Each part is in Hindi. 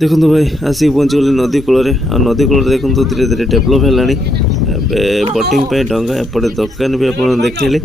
देखो भाई आसिक पहुँचगली नदी कूल नदी कूल देखो धीरे धीरे डेभलप है बोटिंग डंगा एपटे दुकान भी आप देखिए।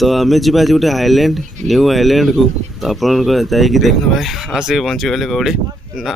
तो आम जा गोटे आइलैंड न्यू आइलैंड को तो आप देख भाई आसिक पहुँचगली कौड़ी ना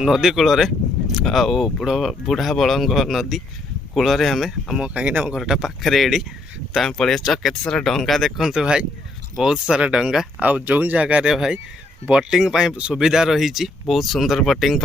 नदी कूल बुढ़ा बड़ंग नदी कूल आम कहीं घरटा पाखे एडी तो आम पलि केत सारा डंगा देखु भाई बहुत सारा डंगा आउ जो जगार भाई बोटिंग सुविधा रही बहुत सुंदर बोटिंग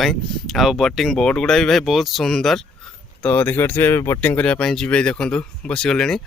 आउ बोटिंग बोट गुड़ा भी भाई बहुत सुंदर। तो देखिए बोटिंग करने जी देखो बसीगले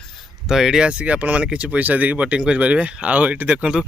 तो ये आसिक आपने किसी पैसा देकी बोटिंग करेंगे। आउ ये देखो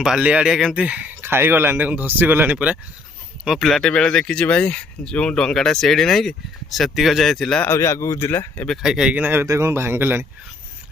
बाली आड़िया केमती खाईगला देख धसीगला पूरा मो पिलाटे बेले देखी भाई जो डंगाटा सेठी ना कि सेतिक जाइला आहरी आगू दिला एवं खाई खाई देख भांगला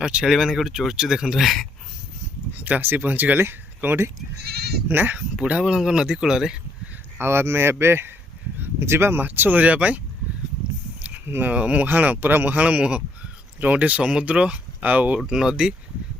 आ छेली मैंने कौट चोरचु देखो भाई। तो आसिक पहुँची गली कौटी ना बुढ़ा बड़ंग नदी कूल आम एबे माछ धरिया मुहाण पूरा मुहाण मुह जो समुद्र आउ नदी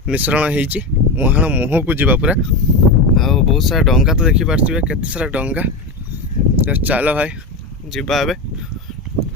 मिश्रण होती मुहाण मुह को जा पूरा आउ बहुत सारा डंगा तो देखिपे केते सारा डंगा। तो चलो भाई जीवा ए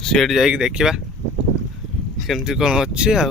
सीट जा देखा केमती कौन अच्छी आ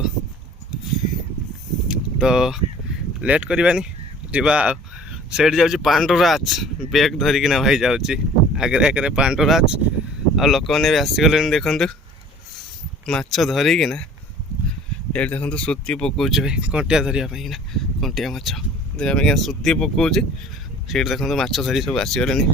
तो लेट करवानी जीवा सेठ जाऊँ पांडुराज बैग धरिकिना भाई जाऊँगी आगे आगे पांडुराज आ लोक मैंने भी आसीगले देखु माछ धरिकिना ये देखो सूती पकाऊँ भाई कंटिया धरियाना कंटिया माछ धरिया सूती पकाऊँ सीट देखो माछ धरी सब आसीगले।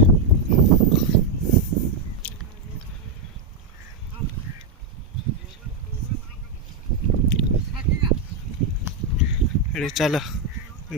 चलो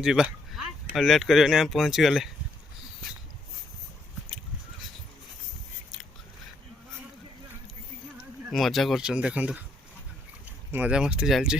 जीवा और लेट करवानी आम पहुँची गले। मजा कर देखु मजा मस्ती चलती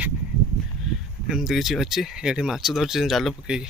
एमती किसी अच्छी ये माछ धरच जाल पकई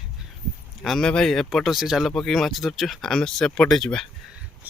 आमे भाई एपट से जाल पकई माछ धरचु आम सेपटे जा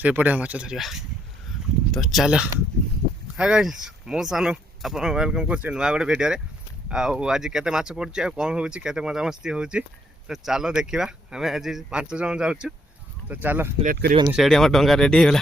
सेपटे माछ धरिया। तो चलो हाय गाइस मु सानू आप वेलकम कर नुआ गोटे भिडियो आज केते माछ पड़ुची आ कौन होची केते मजा मस्ती होची। तो चलो देखा आम आज 5 जन जाऊँ। तो चलो लेट करवानी से डंगा रेडी होगा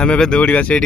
आम ए दौड़ा से।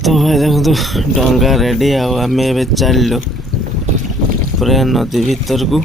तो भाई देखो तो डंगा रेडी आम ए चलु पूरा नदी भीतर को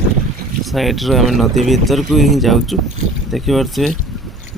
साइड रू आम नदी भीतर को ही जाऊँ देखिपे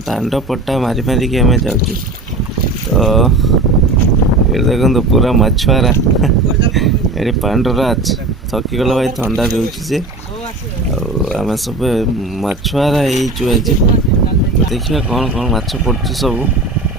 दांड पट्टा मारी मारिक आम जाऊँ। तो ये देखो पूरा मछुआरा ये पांडुराज थकीगला भाई थंडा रोचे से आम सब मछुआरा आज देखिए कौन कौन माछ पड़ुची सब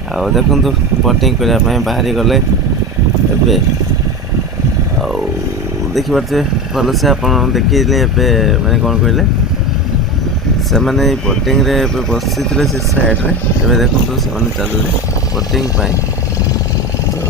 आ देखो बोटिंग करने बाहरी गले एबे देखिपे भल से आप देखिले मैंने कौन कहले से मैंने बोटिंग रे बसी से साइड रे एबे देखो से चल बोटिंग तो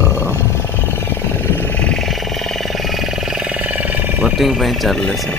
बोटिंग चलले से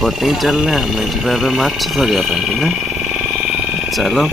बोटिंग चलने आम जी माछ धरिया ना। चलो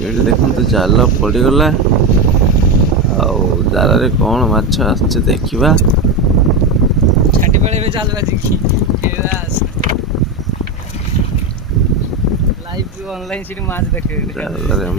ये देखो जाल पड़गला आल कौन माछ आस देखा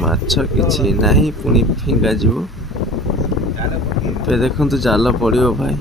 माछ किसी ना पुणी फिंगा जीव देखो जाल पड़ो भाई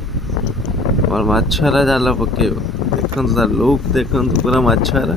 और मछुआरा जाल पकेब देखो तार लुक देखो पूरा मछुआरा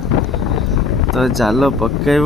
तो जाल पकेब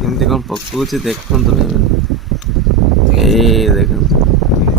केमती कौन पकाऊँ देखो देख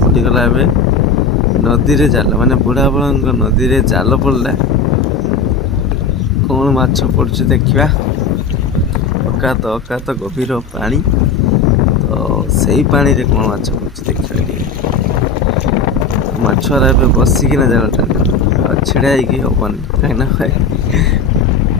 पड़गला नदी रे जाल माने बुढ़ा बड़ंग नदी रे जाल पड़ला कौन माछ पड़ुची देखा अकात गभीर पानी तो सही पानी रे कौन माछ पड़ुची देखा मछुआरा ए बसिकिना जाल टाणी छेड़ा हेबन कहीं भाई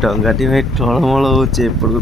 डंगाटी भाई टलमल होपट को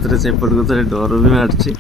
थे डर भी मार्ची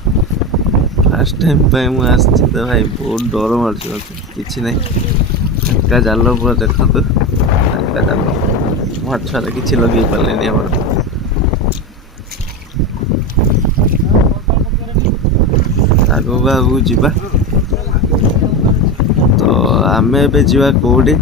फास्ट टाइम मुझे तो भाई बहुत डर मार्च मत कि ना हल्का जाल पूरा देखो हल्का जाल मछुआरा कि लगे पारे आगू आगू जा। तो आम ए जा कौटी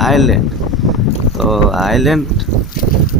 आइलैंड तो आइलैंड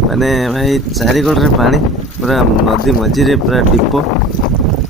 माने भाई चारिकड़े पानी पूरा नदी मझी पूरा दीप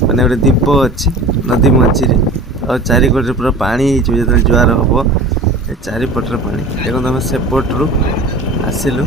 माने गोटे दीप अच्छी नदी मझी और चारिकटे पूरा पानी जो जुआर हम चारिपटर पानी देखो आम सेपटू आसिलु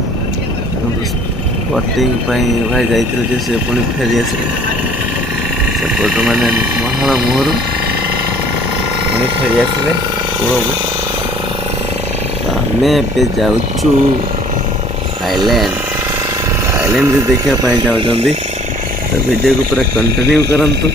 बोटिंग भाई जाइए से पुणी फेरी आस सेपट माने महाल मुहर पुणी फेरी आसिले कूल आम ए जाऊँ आइलैंड आइलैंड देखापी चाहते तो वीडियो को पूरा कंटिन्यू करंतु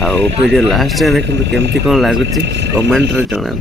आ वीडियो लास्ट में देखो केमती कौन लगुच कमेंट रे जना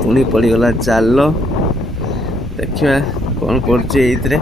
पुणी पड़गला जाल देखा कौन कर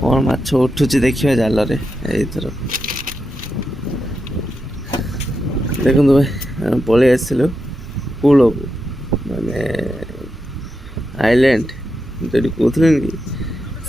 कौन माछ उठुची देखिए जाल रे एथर देखो भाई पलि आसिलु कूल को माने आइलैंड जो कहते कि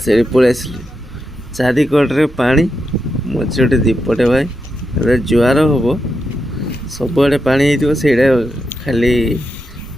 से पलि आसिलु चारिकटे पानी मझे गोटे दीपटे भाई जुआर हम सबुआड़े पानी से खाली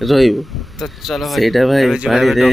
रही तो चलो सेटा भाई पानी रे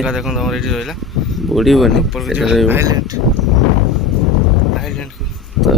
बुड़बनी तो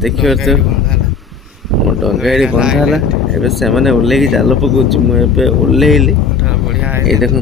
देखिए तो मो डंगा बंधा है से ओल्ल जाल पकाऊँ मुझे ओल्लैली ये देखो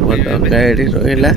मो डंगा रहा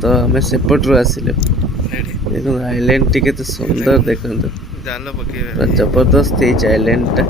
तो आम सेपटू आसिले देखो आइलैंड टी के सुंदर देखो जबरदस्त आइलैंड टा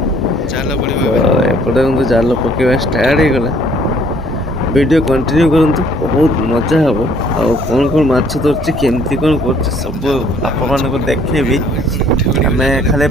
एपटे जाल पकेवा स्टार्ट हो गला वीडियो कंटिन्यू करंतु बहुत मजा हम आ कौन कौन माछ धरछि केमती कौन कर सब आप देखेबी आम खाली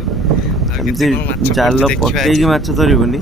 जाल पकईकि माछ धरबुनी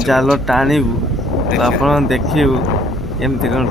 जाल टाणीबू तो आप देखू केमती कौन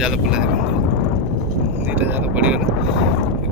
जाल पड़ा दुईटा जाल पड़गला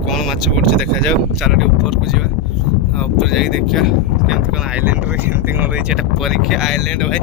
कौन माछ पड़े देखा जाऊ चल ऊपर को जावा ऊपर जा देखा केमती कौन आइलैंड केमती कौन रही है परीक्षा आइलैंड भाई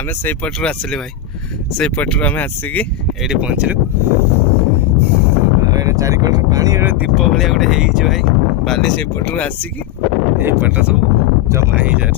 आम से पटू आसिले भाई से पटू आम आसिकी ये पहुँचलु चारिकटे पानी दीप भाया गोटे भाई बाली से पटू आसिकी पट सब जमा हो जा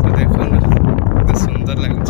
तो देख सुंदर लगुच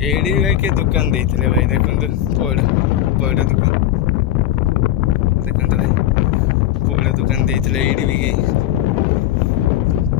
एडी भाई के दुकान देते भाई देखो पौड़ पौड़ दुकान देखो भाई पौड़ दुकान देते एडी भी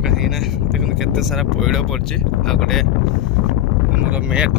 कहीं ना देखो केते सारा पौड़ पड़े आ गोटे आमर मैट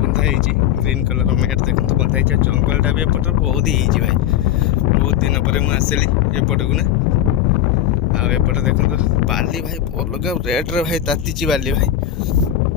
बंधा ग्रीन कलर मैट देखो बंधा जंगलटा भी एपट बहुत ही भाई बहुत दिन पर मुझे आसली एपट को ना आपटे देखो बाली भाई अलग रेट्रे भाई ताती बाली भाई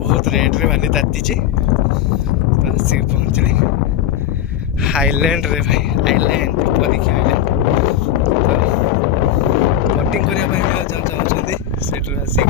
बहुत रेट्रे बाली ताती आसिक पहुँचली आइलैंड रे भाई आइलैंड परीक्षा आइलैंड बोटिंग करने चाहते से आसिक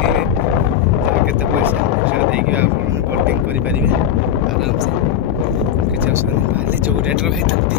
केते पैसा बोटिंग करें आराम से किसी असुविधा बाली जो रेट्रे भाई ताती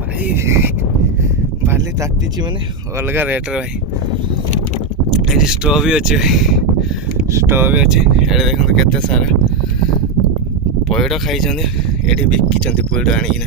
भाई बाली ताती माने अलग रेट्रे भाई ये स्टोव भी अच्छे भाई स्टोव भी अच्छे ये देखो केते सारा पौड़ खाई ये बिकी पौड़ आणिकिना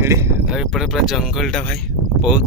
ये पूरा जंगलटा भाई बहुत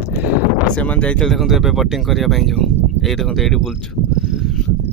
से जाते देखो ये बोटिंग करने जो ये देखो ये बुलचु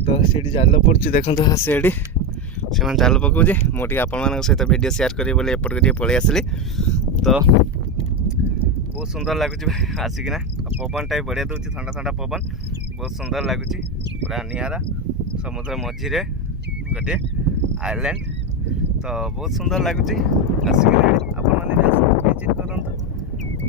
तो सी जाल पड़ी देखो से जाल पकाऊे मुझे आपण सहित वीडियो शेयर करी बोले एपट को पलि आसली तो बहुत सुंदर लगुच आसिकिना पवन टाइप बढ़िया दूसरी ठंडा ठंडा पवन बहुत सुंदर लगुच पूरा निआरा समुद्र मझीरे गोटे आइलैंड तो बहुत सुंदर लगुच आसिक विजिट करूँ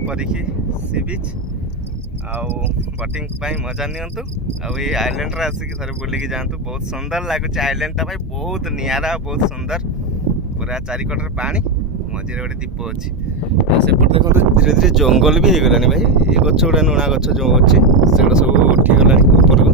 परीक्षी सी बीच आउ बोटिंग मजा नियंतु आउ ये आइलैंड रे आसिक सारे बुलिकी जातु बहुत सुंदर लगुच आइलैंड भाई बहुत निआरा बहुत सुंदर पूरा चारिकटे पानी मझे गोटे दीप अच्छी सेपट देखो धीरे धीरे जंगल भी हो गलानी भाई ये गच गुड़ा नुणा गच जो अच्छे से सब उठीगला ऊपर को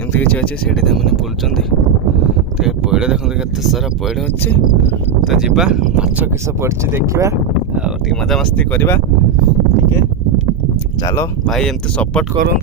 आमती किसी अच्छे से मैंने बुलूँ तो पौड़ देखो केते सारा पौड़ अच्छे तो जीवा माछ किस पड़ी देखा आगे मजा मस्ती करवा ठीक चलो भाई एमती सपोर्ट करूँ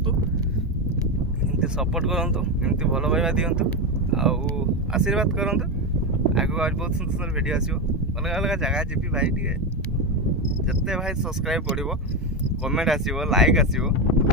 ଟିକେ ସପୋର୍ଟ କରନ୍ତୁ, ଏମିତି ଭଲ ପାଇବା ଦିଅନ୍ତୁ ଆଉ ଆଶୀର୍ବାଦ କରନ୍ତୁ। ଆଗକୁ ଆହୁରି ବହୁତ ସୁନ୍ଦର ସୁନ୍ଦର ଭିଡ଼ିଓ ଆସିବ। ଅଲଗା ଅଲଗା ଜାଗା ଯିବି ଭାଇ, ଟିକେ ଯେତେ ଭାଇ ସବସ୍କ୍ରାଇବ୍ ପଡ଼ିବ, କମେଣ୍ଟ ଆସିବ, ଲାଇକ୍ ଆସିବ,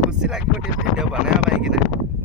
ଖୁସି ଲାଗିବ ଟିକେ ଭିଡ଼ିଓ ବନେଇବା ପାଇଁକିନା।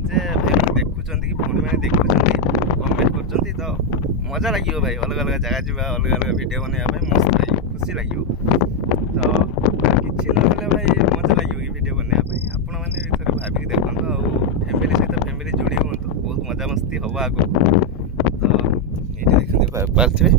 ଯେ ଭାଇମାନେ ଦେଖୁଛନ୍ତି କି ଭଉଣୀମାନେ ଦେଖୁଛନ୍ତି, କମେଣ୍ଟ କରୁଛନ୍ତି, ତ ମଜା ଲାଗିବ ଭାଇ। ଅଲଗା ଅଲଗା ଜାଗା ଯିବା, ଅଲଗା ଅଲଗା ଭିଡ଼ିଓ ବନେଇବା ପାଇଁ ମସ୍ତ ଲାଗିବ, ଖୁସି ଲାଗିବ। ତ କିଛି ନହେଲେ ଭାଇ ମଜା ଲାଗିବ କି ଭିଡ଼ିଓ ବନେଇବା ପାଇଁ। ଆପଣମାନେ ବି ଥରେ ଭାବିକି ଦେଖନ୍ତୁ ଆଉ ଫ୍ୟାମିଲି ସହିତ ଫ୍ୟାମିଲି ଯୋଡ଼ି ହୁଅନ୍ତୁ, ବହୁତ ମଜାମସ୍ତି ହେବ ଆଗକୁ। ତ ଏଇଠି ଦେଖନ୍ତୁ ପାରୁଥିବେ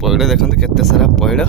ପଇଡ଼, ଦେଖନ୍ତୁ କେତେ ସାରା ପଇଡ଼।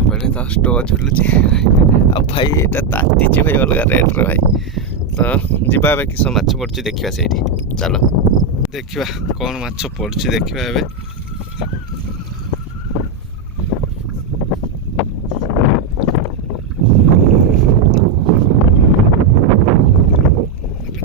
ଏପଟେ ତ ଷ୍ଟୋ ଝୁଲୁଛି ଆଉ ଭାଇ ଏଇଟା ତାତିଛି ଭାଇ ଅଲଗା ରେଟ୍ର ଭାଇ। ତ ଯିବା ଏବେ କିସ ମାଛ ପଡ଼ୁଛି ଦେଖିବା ସେଇଠି, ଚାଲ ଦେଖିବା କ'ଣ ମାଛ ପଡ଼ୁଛି ଦେଖିବା ଏବେ।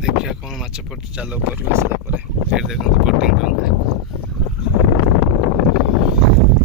ଦେଖିବା କ'ଣ ମାଛ ପଡ଼ୁଛି, ଚାଲ ଉପରକୁ ଆସିଲା ପରେ। ସେଇଠି ଦେଖନ୍ତୁ ବୋଟିଂ ଡଙ୍ଗା।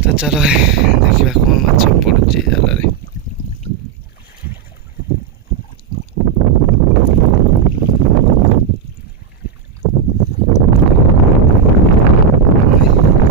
ତ ଚାଲ ଦେଖିବା କ'ଣ ମାଛ ପଡ଼ୁଛି ଜାଲରେ।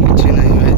କିଛି ନାହିଁ ଭାଇ,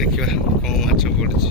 ଦେଖିବା କ'ଣ ମାଛ ପଡ଼ୁଛି।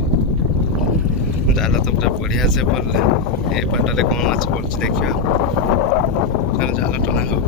ଜାଲ ତ ପୁରା ବଢ଼ିଆ ସେ ପଡ଼ିଲେ, ଏ ପାଟରେ କ'ଣ ମାଛ ପଡ଼ୁଛି ଦେଖିବା। ଚାଲ ଜାଲ ଟଣା ହବ।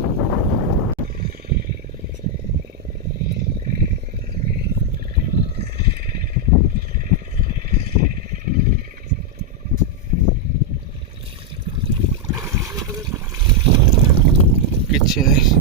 କିଛି ନାହିଁ,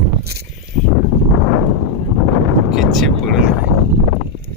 କିଛି ପଡ଼ୁନି ଭାଇ,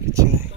କିଛି ନାହିଁ।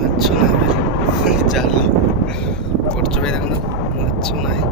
ମାଛ ନାହିଁ ଭାଇ, ଜାଲ ପଡ଼ୁଛୁ ଭାଇ, ଦେଖନ୍ତୁ ମାଛ ନାହିଁ।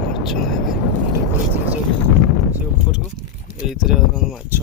ମାଛ ନାହିଁ ଭାଇ, ସେ ଉପରକୁ ଏଇଥିରେ ଦେଖନ୍ତୁ ମାଛ,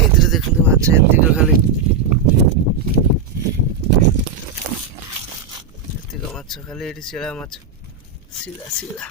ଏଇଥିରେ ଦେଖନ୍ତୁ ମାଛ ଏତିକ ଖାଲି, ଏତିକ ମାଛ ଖାଲି। ଏଇଠି ଶିଳା ମାଛ, ଶିଳା ଶିଳା।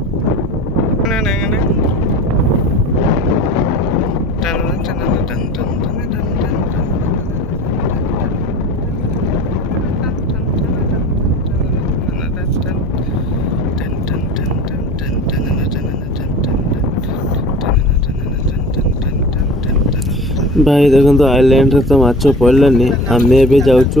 भाई देखो आइलैंड रे तो माछ पड़लानी आमे एबे जाउछु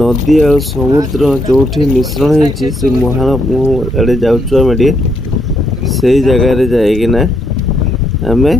नदी और समुद्र जोठी मिश्रण होइछि से मुहान मुहु जाउछु आमे डी सेही जगह रे जाइकिना आमे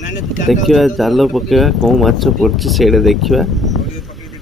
ଦେଖିବା ଜାଲ ପକେଇବା କେଉଁ ମାଛ ପଡ଼ୁଛି ସେଇଟା ଦେଖିବା।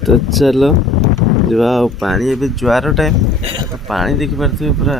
ତ ଚାଲ ଯିବା। ଆଉ ପାଣି ଏବେ ଜୁଆର ଟାଇମ୍, ତ ପାଣି ଦେଖିପାରୁଥିବେ ପୁରା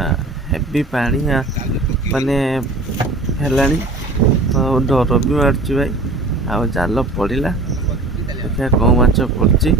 ହେଭି ପାଣି ମାନେ ହେଲାଣି। ତ ଡର ବି ମାଡ଼ୁଛି ଭାଇ। ଆଉ ଜାଲ ପଡ଼ିଲା, ଦେଖିବା କେଉଁ ମାଛ ପଡ଼ୁଛି।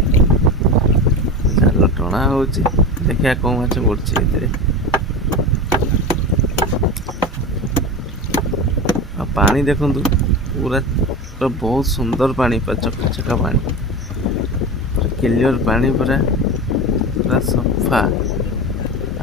ଜାଲ ଟଣା ହେଉଛି, ଦେଖିବା କେଉଁ ମାଛ ପଡ଼ୁଛି ଏଥିରେ। ଆଉ ପାଣି ଦେଖନ୍ତୁ ପୁରା ବହୁତ ସୁନ୍ଦର ପାଣି, ପୁରା ଚକାଚକା ପାଣି, ପୁରା କ୍ଲିୟର ପାଣି, ପୁରା ସଫା।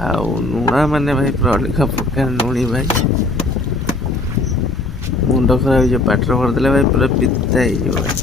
ଆଉ ଲୁଣା ମାନେ ଭାଇ ପୁରା ଅଲଗା ପ୍ରକାର ଲୁଣି ଭାଇ, ମୁଣ୍ଡ ଖରାପ ହେଇଯିବ। ପାଟିରେ ଭରିଦେଲେ ଭାଇ ପୁରା ପିତା ହେଇଯିବ ଭାଇ,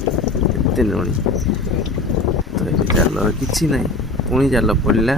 ଏତେ ଲୁଣି। ତ ଏବେ ଜାଲର କିଛି ନାହିଁ, ପୁଣି ଜାଲ ପଡ଼ିଲା।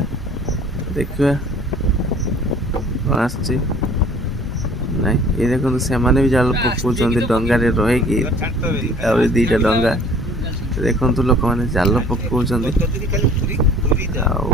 ଦେଖିବା କ'ଣ ଆସୁଛି। ନାଇଁ, ଏ ଦେଖନ୍ତୁ ସେମାନେ ବି ଜାଲ ପକାଉଛନ୍ତି ଡଙ୍ଗାରେ ରହିକି। ଆହୁରି 2ଟା ଡଙ୍ଗା ଦେଖନ୍ତୁ, ଲୋକମାନେ ଜାଲ ପକାଉଛନ୍ତି। ଆଉ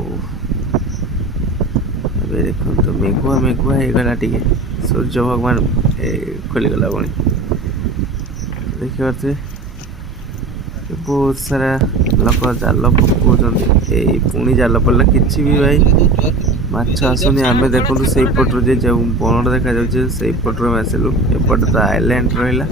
ଏବେ ଦେଖନ୍ତୁ ମେଘୁଆ ମେଘୁଆ ହେଇଗଲା, ଟିକେ ସୂର୍ଯ୍ୟ ଭଗବାନ ଖୋଲିଗଲା ପୁଣି। ଦେଖିପାରୁଥିବେ ବହୁତ ସାରା ଲୋକ ଜାଲ ପକାଉଛନ୍ତି। ଏଇ ପୁଣି ଜାଲ ପଡ଼ିଲା, କିଛି ବି ଭାଇ ମାଛ ଆସୁନି। ଆମେ ଦେଖନ୍ତୁ ସେଇପଟରୁ ଯେଉଁ ବଣଟା ଦେଖାଯାଉଛି ସେଇପଟରୁ ଆମେ ଆସିଲୁ। ଏପଟେ ତ ଆଇଲ୍ୟାଣ୍ଡ ରହିଲା,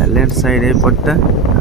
ଆଇଲ୍ୟାଣ୍ଡ ସାଇଡ୍ ଏପଟଟା।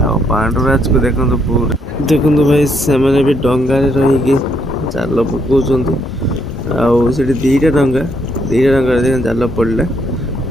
ଆଉ ପାଣ୍ଡୁରାଜକୁ ଦେଖନ୍ତୁ ଭାଇ, ସେମାନେ ବି ଡଙ୍ଗାରେ ରହିକି ଜାଲ ପକାଉଛନ୍ତି। ଆଉ ସେଠି 2ଟା ଡଙ୍ଗାରେ ଦେଖନ୍ତୁ ଜାଲ ପଡ଼ିଲା।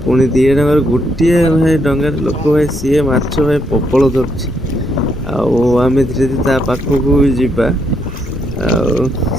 ପୁଣି 2ଟା ଡଙ୍ଗାରେ ଗୋଟିଏ ଭାଇ ଡଙ୍ଗାରେ ଲୋକ ଭାଇ, ସିଏ ମାଛ ଭାଇ ପ୍ରବଳ ଧରୁଛି। ଆଉ ଆମେ ଧୀରେ ଧୀରେ ତା ପାଖକୁ ବି ଯିବା। ଆଉ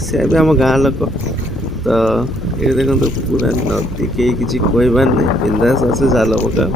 ସେ ବି ଆମ ଗାଁ ଲୋକ। ତ ଏଠି ଦେଖନ୍ତୁ ପୁରା ନଦୀ, କେହି କିଛି କହିବାର ନାହିଁ, ବିନ୍ଦାସ ଆସ ଜାଲ ପକାଅ,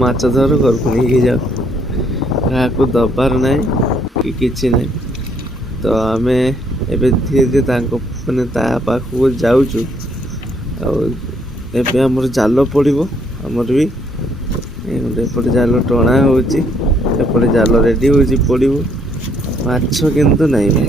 ମାଛ ଧର, ଘରକୁ ନେଇକି ଯାଅ, କାହାକୁ ଦବାର ନାହିଁ କି କିଛି ନାହିଁ। ତ ଆମେ ଏବେ ଧୀରେ ଧୀରେ ତା ପାଖକୁ ଯାଉଛୁ। ଆଉ ଏବେ ଆମର ଜାଲ ପଡ଼ିବ, ଆମର ବି ଏପଟେ ଜାଲ ଟଣା ହେଉଛି, ଏପଟେ ଜାଲ ରେଡ଼ି ହେଉଛି, ପଡ଼ିବ। ମାଛ କିନ୍ତୁ ନାହିଁ ଭାଇ,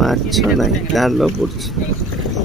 ମାଛ ନାହିଁ। ଜାଲ ପଡ଼ୁଛି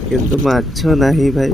କିନ୍ତୁ ମାଛ ନାହିଁ ଭାଇ।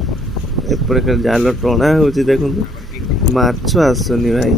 ଏପଟେ ଖାଲି ଜାଲ ଟଣା ହେଉଛି, ଦେଖନ୍ତୁ ମାଛ ଆସୁନି ଭାଇ।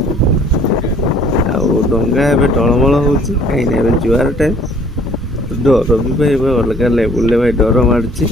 ଆଉ ଡଙ୍ଗା ଏବେ ଟଳମଳ ହେଉଛି, କାହିଁକିନା ଏବେ ଜୁଆର ଟାଇମ୍। ଡର ବି ଭାଇ ଏବେ ଅଲଗା ଲେବୁଲରେ ଭାଇ ଡର ମାଡ଼ୁଛି।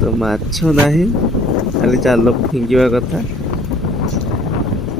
ତ ମାଛ ନାହିଁ, ଖାଲି ଜାଲ ଫିଙ୍ଗିବା କଥା।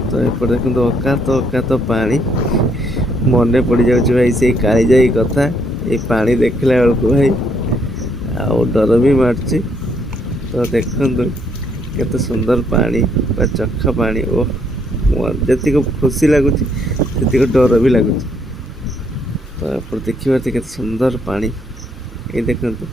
ତ ଏପଟେ ଦେଖନ୍ତୁ ଅକାତ ପାଣି। ମନେ ପଡ଼ିଯାଉଛି ଭାଇ ସେଇ କାଳିଜାଇ କଥା, ଏଇ ପାଣି ଦେଖିଲା ବେଳକୁ ଭାଇ। ଆଉ ଡର ବି ମାଡ଼ୁଛି। ତ ଦେଖନ୍ତୁ କେତେ ସୁନ୍ଦର ପାଣି, ବା ଚଖା ପାଣି। ଓ ଯେତିକି ଖୁସି ଲାଗୁଛି ସେତିକି ଡର ବି ଲାଗୁଛି। ତ ଆପଣ ଦେଖିପାରୁଥିବେ କେତେ ସୁନ୍ଦର ପାଣି। ଏଇ ଦେଖନ୍ତୁ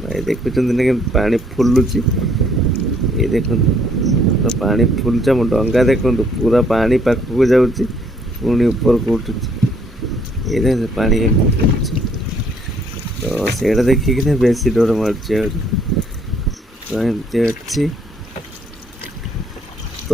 ଭାଇ, ଦେଖୁଛନ୍ତି ନା କେମିତି ପାଣି ଫୁଲୁଛି। ଏଇ ଦେଖନ୍ତୁ ତ ପାଣି ଫୁଲୁଛି। ଆମ ଡଙ୍ଗା ଦେଖନ୍ତୁ ପୁରା ପାଣି ପାଖକୁ ଯାଉଛି, ପୁଣି ଉପରକୁ ଉଠୁଛି। ଏଇ ଦେଖନ୍ତୁ ପାଣି କେମିତି ଫୁଲୁଛି। ତ ସେଇଟା ଦେଖିକିନା ବେଶୀ ଡର ମାରୁଛି ଆହୁରି। ତ ଏମିତି ଅଛି। ତ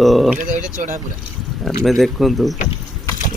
ଆମେ ଦେଖନ୍ତୁ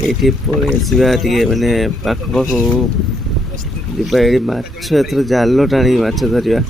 ଏଇଠି ପଳେଇ ଆସିବା ଟିକେ, ମାନେ ପାଖକୁ ଯିବା। ଏଇଠି ମାଛ, ଏଥର ଜାଲ ଟାଣିକି ମାଛ ଧରିବା।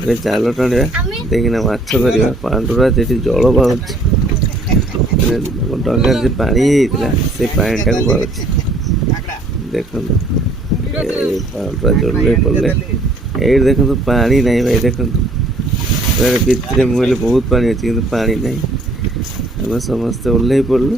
ଏବେ ଜାଲ ଟାଣିବା, ଦେଇକିନା ମାଛ ଧରିବା। ପାଣ୍ଡୁରାଜ ଏଠି ଜଳ ବାହାରୁଛି, ଡଙ୍ଗାରେ ଯେ ପାଣି ହେଇଥିଲା ସେ ପାଣିଟାକୁ ବାହାରୁଛି। ଦେଖନ୍ତୁ ଏଇ ପାଣ୍ଡୁରାଜ ଓହ୍ଲେଇ ପଡ଼ିଲେ। ଏଇଠି ଦେଖନ୍ତୁ ପାଣି ନାହିଁ ଭାଇ, ଦେଖନ୍ତୁ ଭିତରେ ମୁହଁରେ ବହୁତ ପାଣି ଅଛି, କିନ୍ତୁ ପାଣି ନାହିଁ। ଆମେ ସମସ୍ତେ ଓହ୍ଲେଇ ପଡ଼ିଲୁ।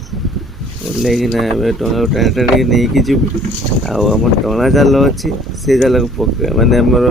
ଓହ୍ଲେଇକିନା ଏବେ ଡଙ୍ଗାକୁ ଟାଣି ଟାଣିକି ନେଇକି ଯିବୁ। ଆଉ ଆମର ଟଣା ଜାଲ ଅଛି, ସେ ଜାଲକୁ ପକେଇବା, ମାନେ ଆମର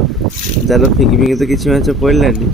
ଜାଲ ଫିଙ୍ଗି ତ କିଛି ମାଛ ପଡ଼ିଲାନି।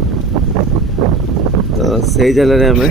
ତ ସେଇ ଜାଲରେ ଆମେ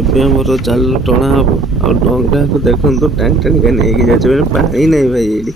ଏବେ ଆମର ଜାଲ ଟଣା ହେବ। ଆଉ ଡଙ୍ଗାକୁ ଦେଖନ୍ତୁ ଟାଣି ଟାଣିକା ନେଇକି ଯାଉଛି, ମାନେ ପାଣି ନାହିଁ ଭାଇ ଏଇଠି।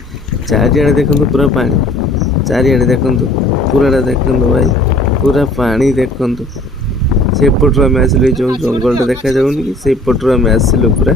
ଚାରିଆଡ଼େ ଦେଖନ୍ତୁ ପୁରା ପାଣି, ଚାରିଆଡ଼େ ଦେଖନ୍ତୁ ପୁରାଟା ଦେଖନ୍ତୁ ଭାଇ, ପୁରା ପାଣି ଦେଖନ୍ତୁ। ସେପଟରୁ ଆମେ ଆସିଲୁ, ଏଇ ଯେଉଁ ଜଙ୍ଗଲଟା ଦେଖାଯାଉନି କି, ସେଇପଟରୁ ଆମେ ଆସିଲୁ ପୁରା।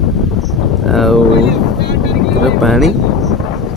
ଆଉ ପୁରା ପାଣି।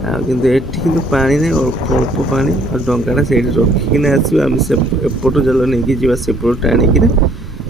ଆଉ କିନ୍ତୁ ଏଠି କିନ୍ତୁ ପାଣି ନାହିଁ, ଅଳ୍ପ ପାଣି। ଆଉ ଡଙ୍ଗାଟା ସେଇଠି ରଖିକିନା ଆସିବା ଆମେ। ଏପଟୁ ଜାଲ ନେଇକି ଯିବା, ସେପଟୁ ଟାଣିକିନା,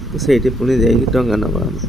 ତ ସେଇଠି ପୁଣି ଯାଇକି ଡଙ୍ଗା ନେବା ଆମେ।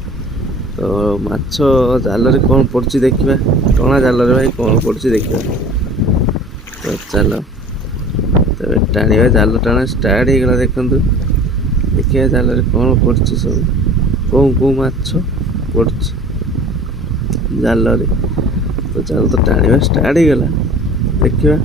ତ ମାଛ ଜାଲରେ କ'ଣ ପଡ଼ୁଛି ଦେଖିବା, ଟଣା ଜାଲରେ ଭାଇ କ'ଣ ପଡ଼ୁଛି ଦେଖିବା। ତ ଚାଲ ତେବେ ଟାଣିବା। ଜାଲ ଟାଣା ଷ୍ଟାର୍ଟ ହେଇଗଲା, ଦେଖନ୍ତୁ। ଦେଖିବା ଜାଲରେ କ'ଣ ପଡ଼ୁଛି ସବୁ। କେଉଁ କେଉଁ ମାଛ ପଡ଼ୁଛି ଜାଲରେ। ତ ଚାଲ ତ ଟାଣିବା ଷ୍ଟାର୍ଟ ହେଇଗଲା। ଦେଖିବା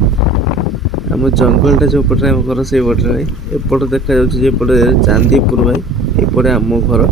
ଆମ ଜଙ୍ଗଲଟା ଯେଉଁ ପଟରେ ଆମ ଘର ସେଇ ପଟରେ ଭାଇ। ଏପଟେ ଦେଖାଯାଉଛି ଯେ ଏପଟେ ଚାନ୍ଦିପୁର ଭାଇ, ଏପଟେ ଆମ ଘର।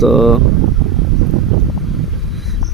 ତ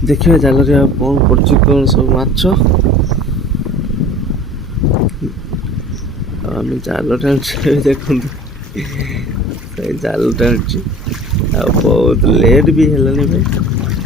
ଦେଖିବା ଜାଲରେ ଆଉ କ'ଣ ପଡ଼ୁଛି, କ'ଣ ସବୁ ମାଛ। ଆଉ ଆମେ ଜାଲ ଟାଣୁଛୁ ଦେଖନ୍ତୁ, ସେଇ ଜାଲ ଟାଣୁଛୁ। ଆଉ ବହୁତ ଲେଟ୍ ବି ହେଲାନି ଭାଇ,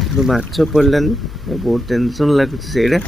କିନ୍ତୁ ମାଛ ପଡ଼ିଲାନି, ବହୁତ ଟେନସନ୍ ଲାଗୁଛି ସେଇଟା।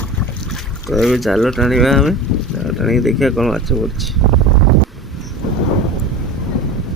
ତ ଏବେ ଜାଲ ଟାଣିବା, ଆମେ ଜାଲ ଟାଣିକି ଦେଖିବା କ'ଣ ମାଛ ପଡ଼ୁଛି।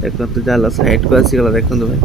ଦେଖନ୍ତୁ ଜାଲ ସାଇଡ଼କୁ ଆସିଗଲା, ଦେଖନ୍ତୁ ଭାଇ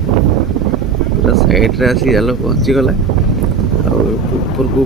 ପୁରା ସାଇଡ଼ରେ ଆସିକି ଜାଲ ପହଞ୍ଚିଗଲା। ଆଉ ଉପରକୁ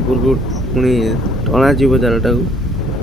ପୁଣି ଟଣାଯିବ ଜାଲଟାକୁ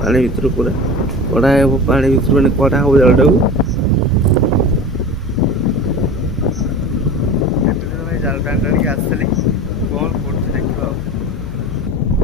ପାଣି ଭିତରୁ, ପୁରା କଢ଼ା ହେବ ପାଣି ଭିତରୁ, ମାନେ କଢ଼ା ହେବ ଜାଲଟାକୁ। ଏତେ ଦିନ ଭାଇ ଜାଲ ଟାଣିକି ଆସିଥିଲି, କ'ଣ ପଡ଼ୁଛି ଦେଖିବା ଆଉ।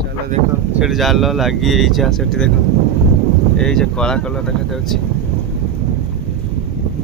ଚାଲ ଦେଖ, ସେଠି ଜାଲ ଲାଗିଯାଇଛି। ସେଠି ଦେଖ, ଏଇ ଯେ କଳା କଲର ଦେଖାଯାଉଛି,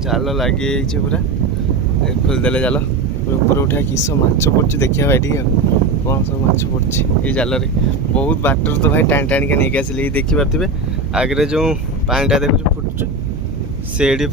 ଜାଲ ଲାଗିଯାଇଛି ପୁରା। ଖୋଲିଦେଲେ ଜାଲ, ଉପରେ ଉଠା କିସ ମାଛ ପଡ଼ୁଛି ଦେଖିବା ଭାଇ ଟିକେ। ଆଉ କ'ଣ ସବୁ ମାଛ ପଡ଼ୁଛି ଏଇ ଜାଲରେ। ବହୁତ ବାଟରୁ ତ ଭାଇ ଟାଣିକା ନେଇକି ଆସିଲି। ଏଇ ଦେଖିପାରୁଥିବେ ଆଗରେ ଯେଉଁ ପାଣିଟା ଦେଖୁଛୁ ଫୁଟୁଛୁ, ସେଇଠି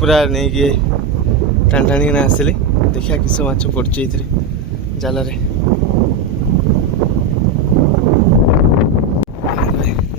ପୁରା ନେଇକି ଟାଣିକିନା ଆସିଲି। ଦେଖିବା କିସ ମାଛ ପଡ଼ୁଛି ଏଇଥିରେ ଜାଲରେ।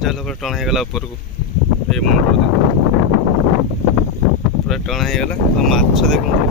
ଜାଲ ପୁରା ଟଣା ହେଇଗଲା ଉପରକୁ, ଏଇ ମୁଣ୍ଡରୁ ଦେଖ ପୁରା ଟଣା ହେଇଗଲା। ଆଉ ମାଛ ଦେଖନ୍ତୁ,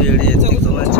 ଏତିକ ମାଛ,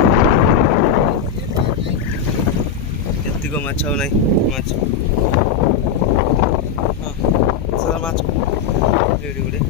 ଏତିକ ମାଛ ଆଉ ନାହିଁ। ମାଛ ହଁ ମାଛ ଏଇଠି ଗୋଟେ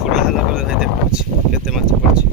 ଖୋଲା ହେଲା ପରେ ଭାଇ ଦେଖୁଛି କେତେ ମାଛ ପଡ଼ୁଛି।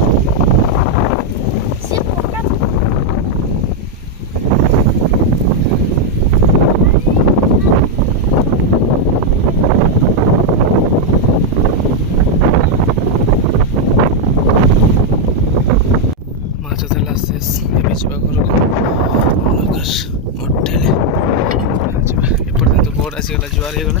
ଆସିଗଲା, ଜୁଆର ହେଇଗଲା,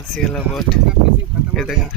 ଆସିଗଲା ବୋଟ୍। ଏ ଦେଖନ୍ତୁ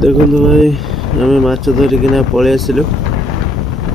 ଦେଖନ୍ତୁ ଭାଇ, ଆମେ ମାଛ ଧରିକିନା ପଳେଇ ଆସିଲୁ।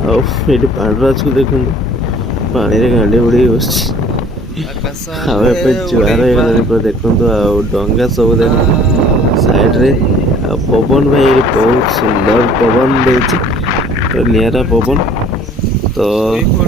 ଆଉ ଏଇଠି ପାଣ୍ଡରାଜକୁ ଦେଖନ୍ତୁ, ପାଣିରେ ଗାଣ୍ଡି ବୁଡ଼ିକି ବସିଛି। ଆଉ ଏବେ ଜୁଆର ହେଇଗଲାଣି ପୁରା ଦେଖନ୍ତୁ। ଆଉ ଡଙ୍ଗା ସବୁ ଦେଖନ୍ତୁ ସାଇଡ଼ରେ। ଆଉ ପବନ ଭାଇ ବହୁତ ସୁନ୍ଦର ପବନ ଦେଉଛି, ନିଆରା ପବନ। ତ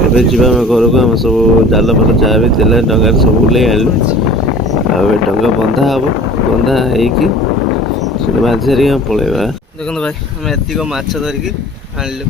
ଏବେ ଯିବା ଆମେ ଘରକୁ। ଆମେ ସବୁ ଜାଲ ଫାଲ ଯାହା ବି ଥିଲା ଡଙ୍ଗାରେ ସବୁ ଓହ୍ଲେଇ ଆଣିଲୁ। ଆଉ ଏ ଡଙ୍ଗା ବନ୍ଧା ହେବ, ବନ୍ଧା ହେଇକି ସେଠି ବାଜି ସାରିକି ଆମେ ପଳେଇବା। ଦେଖନ୍ତୁ ଭାଇ, ଆମେ ଏତିକ ମାଛ ଧରିକି ଆଣିଲୁ।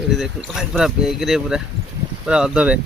ଏଠି ଦେଖନ୍ତୁ ଭାଇ, ପୁରା ବେଗରେ ପୁରା ଅଧ ବେଗ,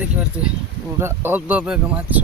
ଦେଖିପାରୁଥିବେ ପୁରା ଅଧ ବେଗ ମାଛ।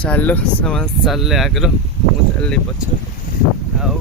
ଚାଲିଲୁ, ସେମାନେ ଚାଲିଲେ ଆଗରୁ, ମୁଁ ଚାଲିଲି ପଛରେ। ଆଉ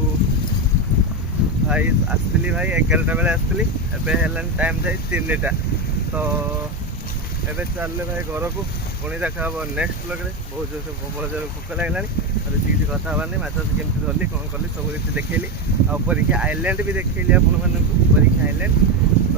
ଭାଇ ଆସିଥିଲି ଭାଇ 11ଟା ବେଳେ ଆସିଥିଲି, ଏବେ ହେଲାଣି ଟାଇମ୍ ଯାଇ 3ଟା। ତ ଏବେ ଚାଲିଲେ ଭାଇ ଘରକୁ। ପୁଣି ଦେଖା ହେବ ନେକ୍ସଟ ବ୍ଲଗ୍ରେ। ବହୁତ ଜୋରସେ ପ୍ରବଳ ଜୋରରେ ଭୋକ ଲାଗିଲାଣି। ଆଉ ବେଶୀ କିଛି କଥା ହେବାନି। ମାଛ କେମିତି ଧରିଲି, କ'ଣ କଲି, ସବୁ କିଛି ଦେଖେଇଲି। ଆଉ ପରୀକ୍ଷା ଆଇଲ୍ୟାଣ୍ଡ ବି ଦେଖେଇଲି ଆପଣମାନଙ୍କୁ, ପରୀକ୍ଷା ଆଇଲ୍ୟାଣ୍ଡ। ତ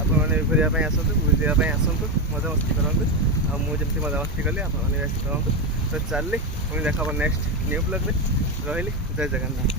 ଆପଣମାନେ ଘୁରିବା ପାଇଁ ଆସନ୍ତୁ, ବୁଲିବା ପାଇଁ ଆସନ୍ତୁ, ମଜାମସ୍ତି କରନ୍ତୁ। ଆଉ ମୁଁ ଯେମିତି ମଜାମସ୍ତି କଲି ଆପଣମାନେ ବି ଆସି କରନ୍ତୁ। ତ ଚାଲିଲି, ପୁଣି ଦେଖା ହେବ ନେକ୍ସଟ ନ୍ୟୁ ବ୍ଲଗ୍ରେ। ରହିଲି, ଜୟ ଜଗନ୍ନାଥ।